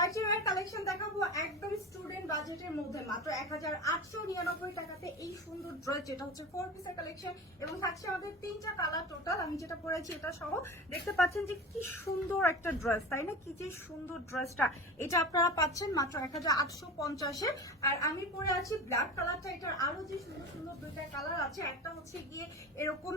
Party wear collection দেখাবো একদম student বাজেটের মধ্যে মাত্র 1899 টাকাতে এই সুন্দর ড্রেস, যেটা হচ্ছে 4 পিসের কালেকশন এবং থাকছে আমাদের 3টা কালার টোটাল। আমি যেটা পরেছি এটা সহ দেখতে পাচ্ছেন যে কি সুন্দর একটা ড্রেস, তাই না? কি যে সুন্দর ড্রেসটা, এটা আপনারা পাচ্ছেন মাত্র 1850 এ। আর আমি পরে আছি ব্ল্যাক কালারটা, এটার আরো যে সুন্দর সুন্দর দুইটা কালার আছে, একটা হচ্ছে গিয়ে এরকম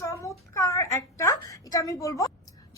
চমৎকার একটা, এটা আমি বলবো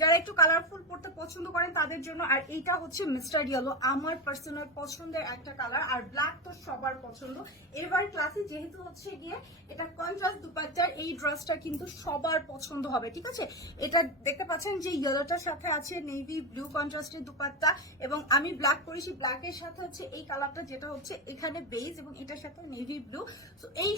যারা একটু কালারফুল পড়তে পছন্দ করেন তাদের জন্য। আর এইটা হচ্ছে মিস্টার ইয়েলো, আমার পার্সোনাল পছন্দের একটা কালার। আর ব্ল্যাক তো সবার পছন্দ। এবার ক্লাসে যেহেতু হচ্ছে গিয়ে এটা কন্ট্রাস্ট দুপাট্টার, এই ড্রেসটা কিন্তু সবার পছন্দ হবে, ঠিক আছে? এটা দেখতে পাচ্ছেন যে ইয়েলোটার সাথে আছে নেভি ব্লু কন্ট্রাস্টের দুপাট্টা, এবং আমি ব্ল্যাক করেছি, ব্ল্যাকের সাথে হচ্ছে এই কালারটা যেটা হচ্ছে এখানে বেজ, এবং এটার সাথে নেভি ব্লু। তো এই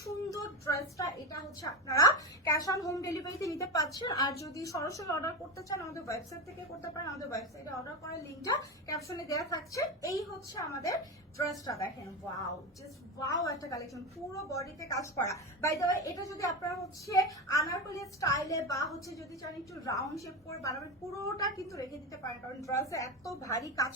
সুন্দর ড্রেসটা, এটা হচ্ছে আপনারা ক্যাশ অন হোম ডেলিভারিতে নিতে পাচ্ছেন। আর যদি সরাসরি অর্ডার করতে চান আমাদের ওয়েবসাইট থেকে করতে পারেন, আমাদের ওয়েবসাইটে অর্ডার করার লিঙ্কটা ক্যাপশনে দেওয়া থাকছে। এই হচ্ছে আমাদের ড্রেসটা, দেখেন ওয়াও, জাস্ট ওয়াও একটা কালেকশন, পুরো বডিতে কাজ করা। বাই দ্য ওয়ে, এটা যদি আপনারা হচ্ছে আনারকলি স্টাইলে বা হচ্ছে যদি চান একটু রাউন্ড শেপ করে বানাবেন, পুরোটা কিন্তু রেখে দিতে পারেন, কারণ ড্রেসে এত ভারী কাজ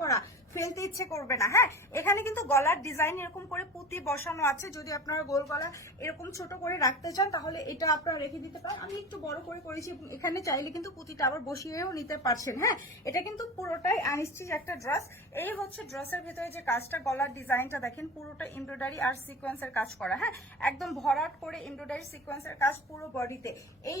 করা ফেলতে ইচ্ছে করবে না। হ্যাঁ, এখানে কিন্তু গলার ডিজাইন এরকম করে পুঁতি বসানো আছে, যদি আপনারা গোল গলা এরকম ছোট করে রাখতে চান তাহলে এটা আপনারা রেখে দিতে পারেন। আমি একটু বড় করে করেছি, এখানে চাইলে কিন্তু পুঁতিটা আবার বসিয়েও নিতে পারছেন। হ্যাঁ, এটা কিন্তু পুরোটাই আনস্টিচ একটা ড্রেস। এই হচ্ছে ড্রেসের ভেতরে যে কাজটা, গলার ডিজাইনটা দেখেন, পুরোটা এমব্রয়ডারি আর সিকোয়েন্সের কাজ করা। হ্যাঁ, একদম ভরাট করে এমব্রয়ডারি সিকোয়েন্সের কাজ পুরো বডিতে। এই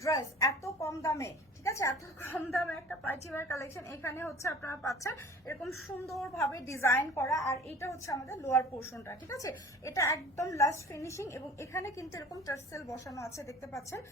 ড্রেস এত কম দামে, ঠিক আছে, এত কম দামে একটা পার্টি ওয়্যার কালেকশন এখানে হচ্ছে আপনারা পাচ্ছেন এরকম সুন্দরভাবে ডিজাইন করা। আর এটা হচ্ছে আমাদের লোয়ার পোর্শনটা, ঠিক আছে? এটা একদম লাস্ট ফিনিশিং, এবং এখানে কিন্তু এরকম টার্সেল বসানো আছে, দেখতে পাচ্ছেন।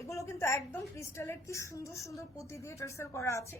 এগুলো কিন্তু একদম ক্রিস্টালের কি সুন্দর সুন্দর পুঁতি দিয়ে টার্সেল করা আছে,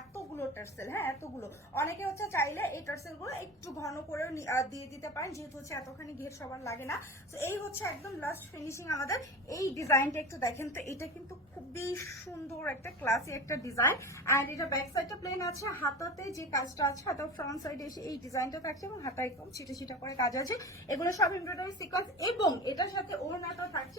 এতগুলো টার্সেল। হ্যাঁ, এতগুলো। অনেকে হচ্ছে চাইলে এই টার্সেল গুলো একটু ঘন করে দিয়ে দিতে পারেন, যেহেতু হচ্ছে এতখানি ঘের সবার লাগে না। তো এই হচ্ছে একদম লাস্ট ফিনিশিং আমাদের। এই ডিজাইনটা একটু দেখেন তো, এটা কিন্তু খুবই সুন্দর একটা ক্লাসি একটা ডিজাইন। অ্যান্ড এটা ব্যাক সাইডটা প্লেন আছে, হাতাতে যে কাজটা আছে, হাতা ফ্রন্ট সাইডে এসে এই ডিজাইনটা থাকছে, এবং হাতা একদম ছিটা ছিটা করে কাজ আছে। এগুলো সব এমব্রয়ডারি সিকোয়েন্স, এবং এটার সাথে ওড়নাটা থাকছে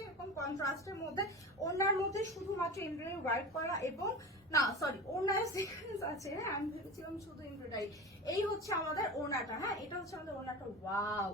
এরকম কন্ট্রাস্টের মধ্যে। ওড়নার মধ্যে শুধুমাত্র এমব্রয়ডারি ওয়ার্ক করা, এবং না সরি, ওড়নার সিকোয়েন্স আছে। হ্যাঁ, আমি ভেবেছিলাম শুধু এমব্রয়ডারি। এই হচ্ছে আমাদের ওড়নাটা। হ্যাঁ, এটা হচ্ছে আমাদের ওড়নাটা। ওয়াও,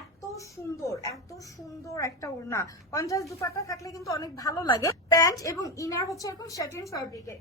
এত সুন্দর, এত সুন্দর একটা ওড়না। কন্ট্রাস্ট দুপাট্টা থাকলে কিন্তু অনেক ভালো লাগে। প্যান্ট এবং ইনার হচ্ছে এরকম স্যাটিন ফ্যাব্রিকের।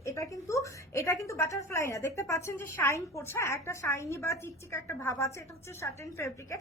এটা কিন্তু বাটারফ্লাই না, দেখতে পাচ্ছেন যে শাইন করছে, একটা শাইনি বা চিকচিক একটা ভাব আছে। এটা হচ্ছে স্যাটিন ফ্যাব্রিকের।